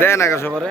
দেন আকাশে পরে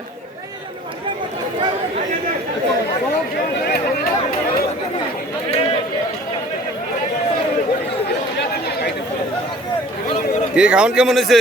কি খাওয়ান কেমন হয়েছে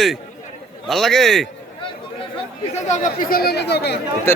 ভাল লাগে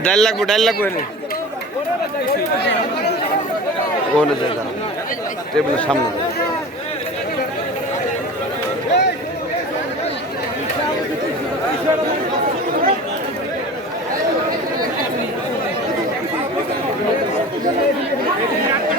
ডাইল লাগবো এনে টেবিলের সামনে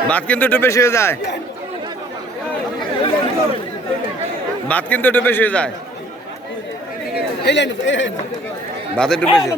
ভাত কিন্তু একটু বেশি হয়ে যায় ভাত কিন্তু একটু বেশি হয়ে যায় ভাত একটু বেশি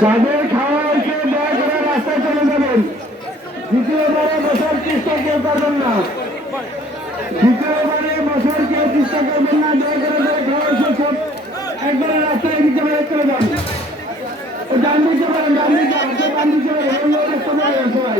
যাদের খাওয়া হয়েছে দয়া করে রাস্তায় চলে যাবেন দ্বিতীয়বারে বসার চেষ্টা কেউ করবেন না দ্বিতীয়বারে বসার কেউ চেষ্টা করবেন না দয়া করে যারা খাওয়া হয়েছে সব একবারে রাস্তায় দিতে পারে চলে যান ডান দিতে পারেন ডান দিতে ডান দিতে পারেন ওই রাস্তা যাবেন সবাই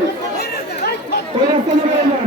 ওই রাস্তা যাবেন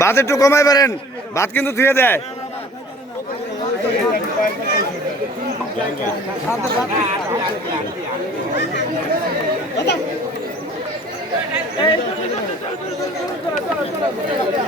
ভাত একটু কমাই পারেন ভাত কিন্তু ধুয়ে দেয়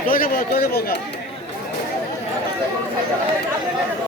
চলে যাবো